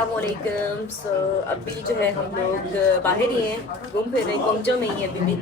अस्सलामुअलैकुम। अभी जो है हम लोग बाहर ही हैं, घूम फिर रहे हैं। गुंगजो में ही अभी भी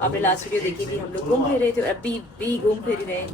आपने लास्ट वीडियो देखी थी, हम लोग घूम फिर रहे थे और अभी भी घूम फिर रहे हैं।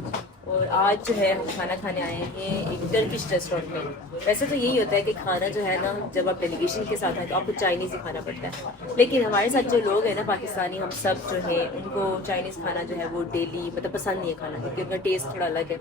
और आज जो है हम खाना खाने आए हैं एक टर्किश रेस्टोरेंट में। वैसे तो यही होता है कि खाना जो है ना, जब आप डेलीगेशन के साथ हैं तो आपको चाइनीज़ ही खाना पड़ता है, लेकिन हमारे साथ जो लोग हैं ना पाकिस्तानी, हम सब जो है उनको चाइनीज़ खाना जो है वो डेली मतलब पसंद नहीं है खाना, क्योंकि उनका टेस्ट थोड़ा अलग है।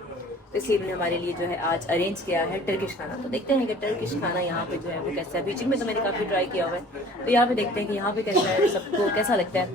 तो इसलिए उन्होंने हमारे लिए जो है आज अरेंज किया है टर्किश खाना। तो देखते हैं कि टर्किश खाना यहाँ पे जो है वो कैसा है। बीजिंग में तो मैंने काफ़ी ट्राई किया हुआ है, तो यहाँ पे देखते हैं कि यहाँ पे कैसा है, सबको कैसा लगता है।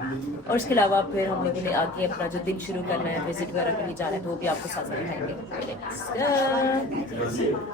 और उसके अलावा फिर हम लोगों ने आके अपना जो दिन शुरू करना है, विजिट वगैरह के लिए जाना है, तो वो भी आपको साथ दिखाएंगे।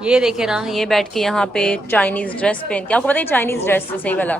ये देखे ना, ये बैठ के यहाँ पे चाइनीज़ ड्रेस पहन के, आपको पता है चाइनीज़ ड्रेस से सही वाला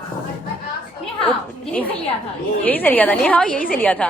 यही से लिया था। नहीं हाँ, यही से लिया था।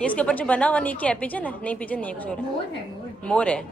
ये इसके ऊपर जो बना हुआ नहीं, क्या पिजन है? नहीं पिजन नहीं है, कुछ और है। मोर है।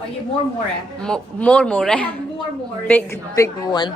और ये मोर है। Big big one.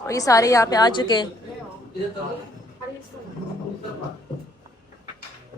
और ये सारे यहाँ पे आ चुके हैं।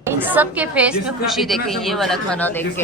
इन सब के फेस में खुशी देखे ये वाला खाना देख के,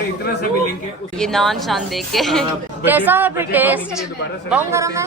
ये नान शान देख के। कैसा है फिर टेस्ट? बहुत गरम है।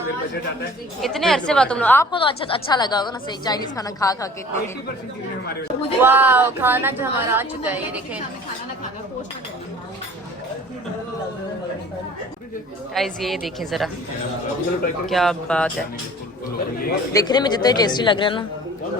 इतने अरसे बाद तुम लोग, आपको तो अच्छा लगा होगा ना सही चाइनीज खाना खा खा के। वाह, खाना जो हमारा आ चुका है, ये देखें गाइस, ये देखें जरा, क्या बात है। देखने में जितना टेस्टी लग रहा है ना,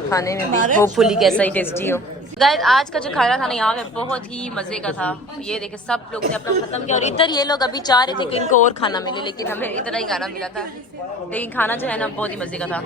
खाने में भी होपफुली कैसा ही टेस्टी हो। गाइस, आज का जो खाना था ना यहाँ पे बहुत ही मजे का था। ये देखे सब लोग ने अपना खत्म किया, और इधर ये लोग अभी चाह रहे थे कि इनको और खाना मिले, लेकिन हमें इतना ही खाना मिला था। लेकिन खाना जो है ना बहुत ही मजे का था।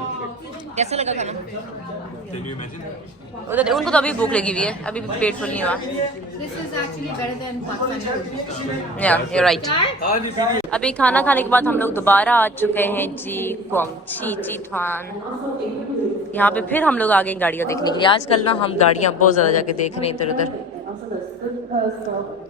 कैसा लगा खाना? उधर उनको तो अभी भूख लगी हुई है, अभी पेट फुल नहीं हुआ। You're right. अभी खाना खाने के बाद हम लोग दोबारा आ चुके हैं जी क्वांगची जी थान। यहाँ पे फिर हम लोग आ गए गाड़ियाँ देखने के लिए। आजकल ना हम गाड़ियाँ बहुत ज़्यादा जाके देख रहे हैं इधर उधर।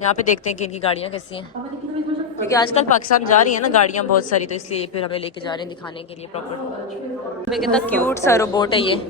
यहाँ पे देखते हैं कि इनकी गाड़ियाँ कैसी हैं, क्योंकि आजकल पाकिस्तान जा रही है ना गाड़ियाँ बहुत सारी, तो इसलिए फिर हमें लेके जा रहे हैं दिखाने के लिए प्रॉपर। कितना क्यूट सा रोबोट है ये।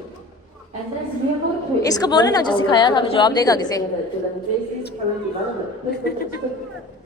इसको बोले ना जो सिखाया था, जवाब देगा किसे?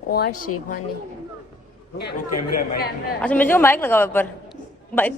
और शेफानी। अच्छा, मुझे माइक लगा हुआ ऊपर।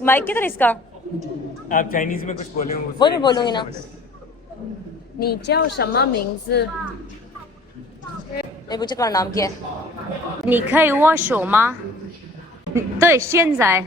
माइक किधर इसका? आप चाइनीज में कुछ बोले हो? वो भी बोलूंगी ना। नीचे और शम्मा मिंग्स। मैं पूछे तुम्हारा नाम क्या है? 你可以握手吗？对，现在。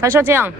他说这样。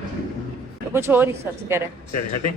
कुछ और ही सच कह रहे हैं। चलिए हटे।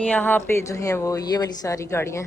यहाँ पे जो है वो ये वाली सारी गाड़ियाँ।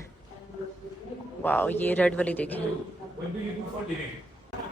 वाह, ये रेड वाली देखें।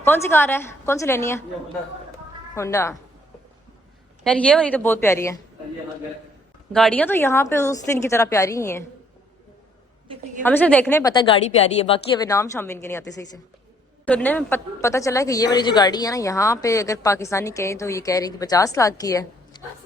कौन सी कार है? कौन सी लेनी है? होंडा। यार ये वाली तो बहुत प्यारी है। गाड़ियाँ तो यहाँ पे उस दिन की तरह प्यारी ही हैं। हमें सिर्फ देखने में पता है गाड़ी प्यारी है, बाकी अभी नाम शाम इनके नहीं आते सही से। सुनने में पता चला है कि ये वाली जो गाड़ी है ना, यहाँ पे अगर पाकिस्तानी कहें तो ये कह रहे हैं कि 50 लाख की है,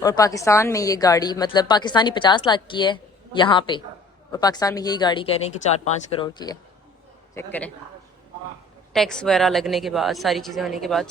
और पाकिस्तान में ये गाड़ी मतलब पाकिस्तानी 50 लाख की है यहाँ पे, और पाकिस्तान में यही गाड़ी कह रहे हैं कि 4-5 करोड़ की है। चेक करें, टैक्स वगैरह लगने के बाद, सारी चीज़ें होने के बाद।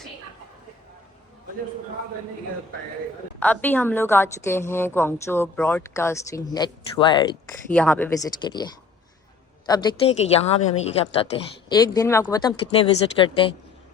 अभी हम लोग आ चुके हैं ग्वांगझो ब्रॉडकास्टिंग नेटवर्क यहाँ पे विजिट के लिए। तो अब देखते हैं कि यहाँ पे हमें ये क्या बताते हैं। एक दिन में आपको पता हम कितने विजिट करते हैं?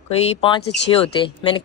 कोई 5 से 6 होते हैं। मैंने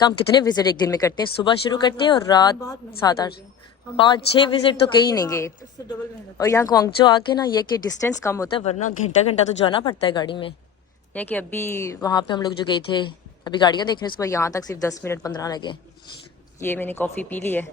कम कितने विजिट एक दिन में करते हैं? सुबह शुरू करते हैं और रात 7-8, 5-6 विजिट तो कहीं नहीं गए। और यहाँ ग्वांगझो आके ना ये कि डिस्टेंस कम होता है, वरना घंटा तो जाना पड़ता है गाड़ी में। यह कि अभी वहाँ पे हम लोग जो गए थे, अभी गाड़ियाँ देख रहे हैं, उसके बाद यहाँ तक सिर्फ 10 मिनट 15 लगे। ये मैंने कॉफ़ी पी ली है।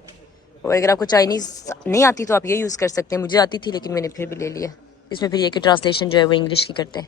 और अगर आपको चाइनीज़ नहीं आती तो आप ये यूज़ कर सकते हैं। मुझे आती थी लेकिन मैंने फिर भी ले लिया। इसमें फिर ये कि ट्रांसलेशन जो है वो इंग्लिश की करते हैं।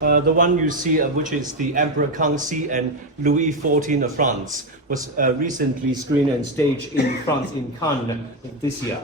The one you see, which is the Emperor Kangxi and Louis XIV of France, was recently screened and staged in France in Cannes this year.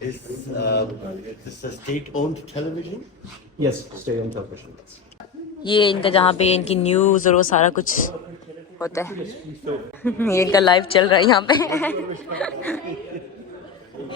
Is this a state-owned television? Yes, state-owned television. ये इनका जहाँ पे इनकी news और वो सारा कुछ होता है। ये इनका लाइव चल रहा है यहाँ पे।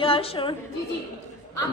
यार श्योर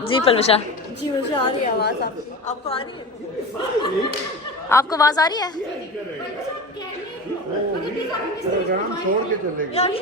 जी पलवशा जी, मुझे आ रही है आवाज़। आपको आ रही है? आपको आवाज़ आ रही है?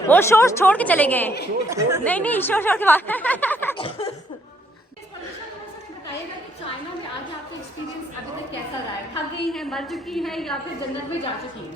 वो शोर छोड़ के चले गए। नहीं शोर के बाद बताइएगा कि चाइना में आज आपका एक्सपीरियंस अभी तक कैसा रहा है? थक गई हैं, मर चुकी हैं या फिर जन्नत में जा चुकी हैं?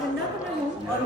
जन्नत में हूँ और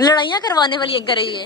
लड़ाइयाँ करवाने वाली एंकर है ये।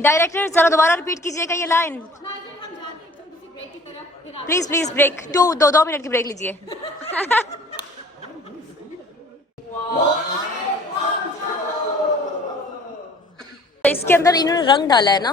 डायरेक्टर जरा दोबारा रिपीट कीजिएगा ये लाइन हम जाते हैं किसी ब्रेक की तरफ, फिर प्लीज प्लीज। ब्रेक दो मिनट की ब्रेक लीजिए। इसके अंदर इन्होंने रंग डाला है ना,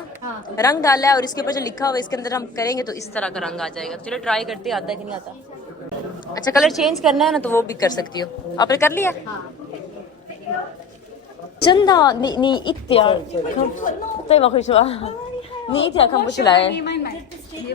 रंग डाला है और इसके ऊपर जो लिखा हुआ है इसके अंदर हम करेंगे तो इस तरह का रंग आ जाएगा। चलो ट्राई करते हैं, आता है कि नहीं आता। अच्छा कलर चेंज करना है ना तो वो भी कर सकती हो। आपने कर लिया? चंदा नी इत्या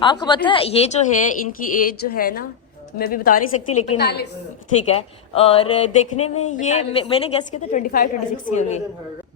आपको पता है ये जो है इनकी एज जो है ना मैं भी बता नहीं सकती लेकिन ठीक है। और देखने में ये मैंने गेस किया था 25-26 की होगी।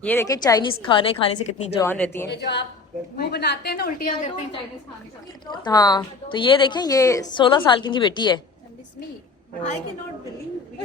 ये देखे चाइनीज खाने खाने से कितनी जवान रहती हैं। जो आप मुंह बनाते हैं ना, उल्टियाँ करते हैं चाइनीज खाने का। हाँ तो ये देखें ये 16 साल की इनकी बेटी है।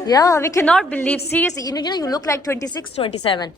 Yeah, we cannot believe seriously. You look like 26-27.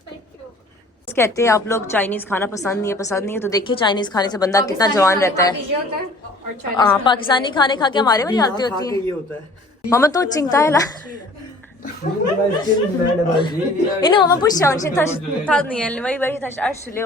कहते हैं आप लोग चाइनीज खाना पसंद नहीं है तो देखिए चाइनीज खाने से बंदा कितना जवान रहता है। हाँ पाकिस्तानी खाने खा के हमारे वाली हालतें होती हैं। मम्मा तो चिंता है ला इन्हें मम्मा पुश जाओ था नहीं है वही वही था अर्श ले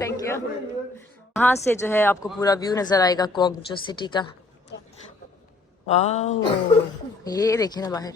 थैंक यू। यहाँ से जो है आपको पूरा व्यू नजर आएगा क्वांगजो सिटी का। वाह ये देखे ना बाहर।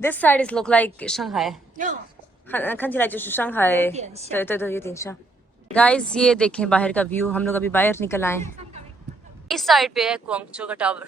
This side is look like Shanghai. 看起来就是上海。对对对，有点像。Guys ये देखें बाहर का व्यू। हम लोग अभी बाहर निकल आए। इस साइड पे है क्वांगजो का टावर।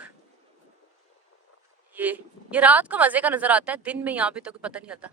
ये रात को मजे का नजर आता है, दिन में यहाँ पे तो कोई पता नहीं आता।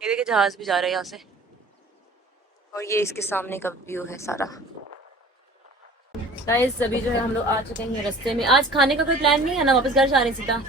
ये देखिए जहाज भी जा रहा है यहाँ से और ये इसके सामने का व्यू है सारा। गाइस अभी जो है हम लोग आ चुके हैं रास्ते में। आज खाने का कोई प्लान नहीं है ना, वापस घर जा रहे हैं सीधा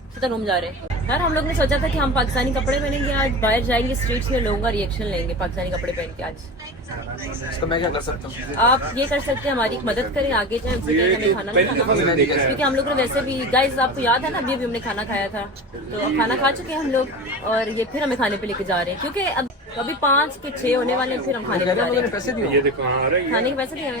रूम जा रहे हैं। यार हम लोग ने सोचा था कि हम पाकिस्तानी कपड़े पहनेंगे, आज बाहर जाएंगे स्ट्रीट्स में लोगों का रिएक्शन लेंगे पाकिस्तानी कपड़े पहन के। आज तो मैं क्या कर सकता हूँ? आप ये कर सकते हैं हमारी मदद करें, आगे जाए हमें खाना नहीं खाना, क्योंकि हम लोग ने वैसे भी गाइस आपको याद है ना अभी हमने खाना खाया था तो खाना खा चुके हैं हम लोग और ये फिर हमें खाने पे लेके जा रहे हैं क्योंकि अब अभी 5 के 6 होने वाले हैं, फिर हम खाने पे जा रहे हैं। पैसे दिए, ये देखो आ रहा है, खाने के पैसे दिए हमें।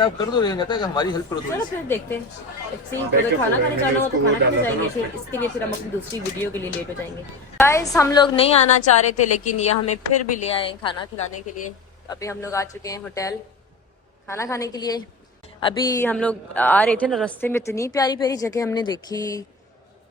आप कर दो, हमारी हेल्प करो। चलो फिर देखते हैं, अगर खाना खाने जाना हो तो खाना खाने जाएंगे, फिर इसके लिए फिर हम अपनी दूसरी वीडियो के लिए लेट हो जाएंगे। गाइस हम लोग नहीं आना चाह रहे थे लेकिन ये हमें फिर भी ले आए खाना खिलाने के लिए। अभी हम लोग आ चुके हैं होटल खाना खाने के लिए। अभी हम लोग आ रहे थे ना रास्ते में इतनी प्यारी प्यारी जगह हमने देखी,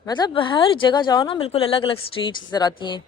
मतलब हर जगह जाओ ना बिल्कुल अलग अलग स्ट्रीट्स नजर आती हैं।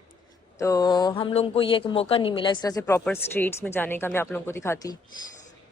तो हम लोगों को ये मौका नहीं मिला इस तरह से प्रॉपर स्ट्रीट्स में जाने का, मैं आप लोगों को दिखाती।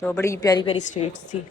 तो बड़ी प्यारी प्यारी स्ट्रीट्स थी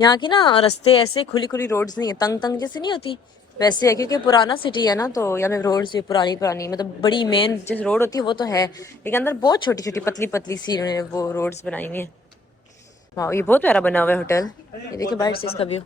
यहाँ की ना। रास्ते ऐसे खुली खुली रोड्स नहीं है, तंग तंग जैसे नहीं होती वैसे है, क्योंकि पुराना सिटी है ना तो यहाँ पे रोड्स भी पुरानी मतलब बड़ी मेन जैसे रोड होती है वो तो है, लेकिन अंदर बहुत छोटी छोटी पतली पतली सी इन्होंने वो रोड्स बनाई हुई है। वाह ये बहुत प्यारा बना हुआ है होटल। ये देखिए बाहर से इसका व्यू।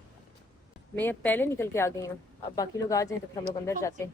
मैं पहले निकल के आ गई हूँ, अब बाकी लोग आ जाएं तो फिर हम लोग अंदर जाते हैं।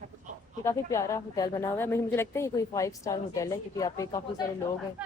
ये काफ़ी प्यारा होटल बना हुआ है, मुझे लगता है ये कोई 5 स्टार होटल है क्योंकि यहाँ पे काफ़ी सारे लोग हैं।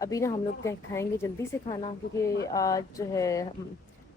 अभी ना हम लोग खाएंगे जल्दी से खाना क्योंकि आज जो है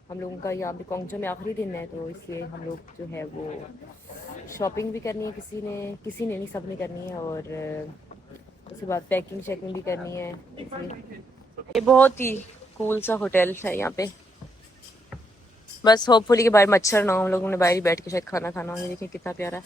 हम लोगों का यहाँ पे क्वांगजो में आखिरी दिन है, तो इसलिए हम लोग जो है वो शॉपिंग भी करनी है, किसी ने नहीं सब ने करनी है और उसके बाद पैकिंग शैकिंग भी करनी है। इसलिए ये बहुत ही कूल सा होटल है यहाँ पे। बस होपफुली कि बाहर मच्छर ना हो, हम लोगों ने बाहर ही बैठ के शायद खाना खाना। ये देखिए कितना प्यारा है।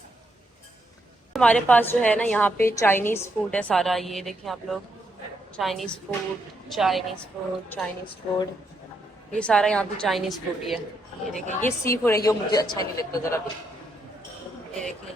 हमारे पास जो है ना यहाँ पे चाइनीज़ फूड है सारा। ये देखें आप लोग, चाइनीज़ फूड ये सारा यहाँ पे चाइनीज़ फूड ही है। ये देखें ये सी फूड है, ये मुझे अच्छा नहीं लगता ज़रा भी। ये देखें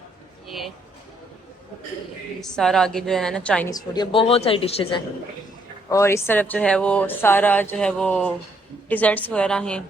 ये सारा आगे जो है ना चाइनीज़ फूड, ये बहुत सारी डिशेज़ हैं। और इस तरफ जो है वो सारा जो है वो डिज़र्ट्स वगैरह हैं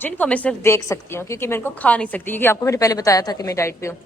जिनको मैं सिर्फ देख सकती हूँ क्योंकि मैं इनको खा नहीं सकती, क्योंकि आपको मैंने पहले बताया था कि मैं डाइट पे हूँ।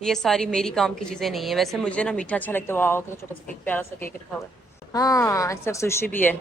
ये सारी मेरी काम की चीज़ें नहीं है। वैसे मुझे ना मीठा अच्छा लगता है। वाह कितना छोटा सा केक, प्यारा सा केक रखा हुआ है। हाँ सब सुशी भी है।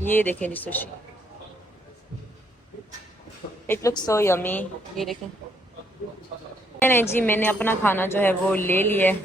ये देखें जी sushi, it looks so yummy. ये देखें। नहीं जी मैंने अपना खाना जो है वो ले लिया है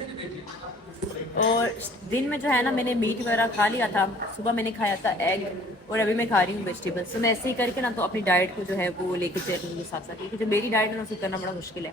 और दिन में जो है ना मैंने मीट वगैरह खा लिया था। सुबह मैंने खाया था एग और अभी मैं खा रही हूँ वेजिटेबल्स। तो मैं ऐसे ही करके ना तो अपनी डाइट को जो है वो लेके चल रही हूँ साथ साथ, क्योंकि जो मेरी डाइट है ना उसको करना बड़ा मुश्किल है।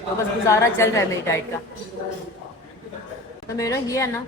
तो बस गुजारा चल रहा है मेरी डाइट का। तो मेरा ये है ना,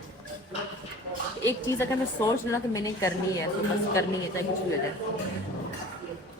एक चीज़ अगर मैं सोच लूँ ना तो मैंने करनी है, तो बस करनी है, चाहे कुछ भी हो जाए।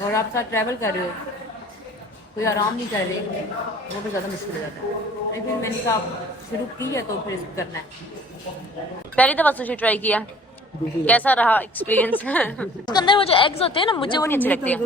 और आप साथ ट्रैवल कर रहे हो, कोई आराम नहीं कर रहे, वो भी ज़्यादा मुश्किल हो जाता है। लेकिन मैंने कहा शुरू की है तो फिर करना है। पहली दफ़ा सुशी ट्राई किया, कैसा रहा एक्सपीरियंस? उसके अंदर वो जो एग्स होते हैं ना, मुझे वो नहीं अच्छे लगते हैं।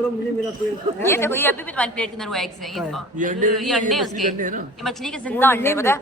ये देखो, ये अभी भी तुम्हारी प्लेट के अंदर वो एग्स हैं, ये अंडे उसके, ये मछली के जिंदा अंडे, पता है?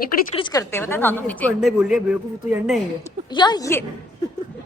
ये किड़िच किड़िच करते हैं, पता है दांतों के नीचे। अंडे बोलिए बेवकूफ, तो ये अंडे हैं यार ये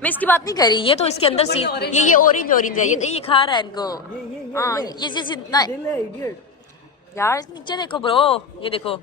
मैं इसकी बात नहीं कर रही, ये तो इसके अंदर सी ये ऑरेंज है, ये खा रहा है इनको। हाँ ये इडियट। यार इसके नीचे देखो ब्रो, ये देखो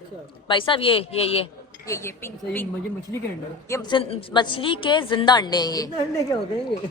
भाई साहब, ये पिंक पिंक, मुझे मछली के अंडे, ये मछली के जिंदा अंडे हैं। ये अंडे क्या होते हैं ये?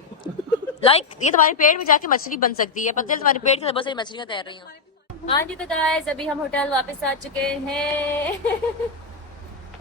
लाइक ये तुम्हारे पेट में जाके मछली बन सकती है, पता है तुम्हारे पेट के अंदर बहुत सारी मछलियां तैर रही हैं। हाँ जी, तो गाइस अभी हम होटल वापस आ चुके हैं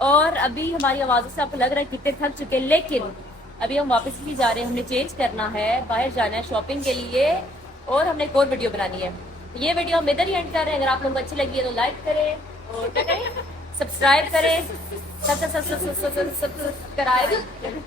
और अभी हमारी आवाज़ों से आपको लग रहा है कितने थक चुके हैं, लेकिन अभी हम वापस भी जा रहे हैं। हमने चेंज करना है, बाहर जाना है शॉपिंग के लिए, और हमने एक और वीडियो बनानी है। ये वीडियो हम इधर ही एंड कर रहे हैं। अगर आप लोगों को अच्छी लगी है तो लाइक करें और क्या करें, सब्सक्राइब करें,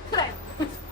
सब्सक्राइब।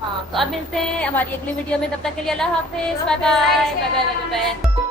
हाँ, तो अब मिलते हैं हमारी अगली वीडियो में, तब तक के लिए अल्लाह हाफिज, bye bye bye bye bye.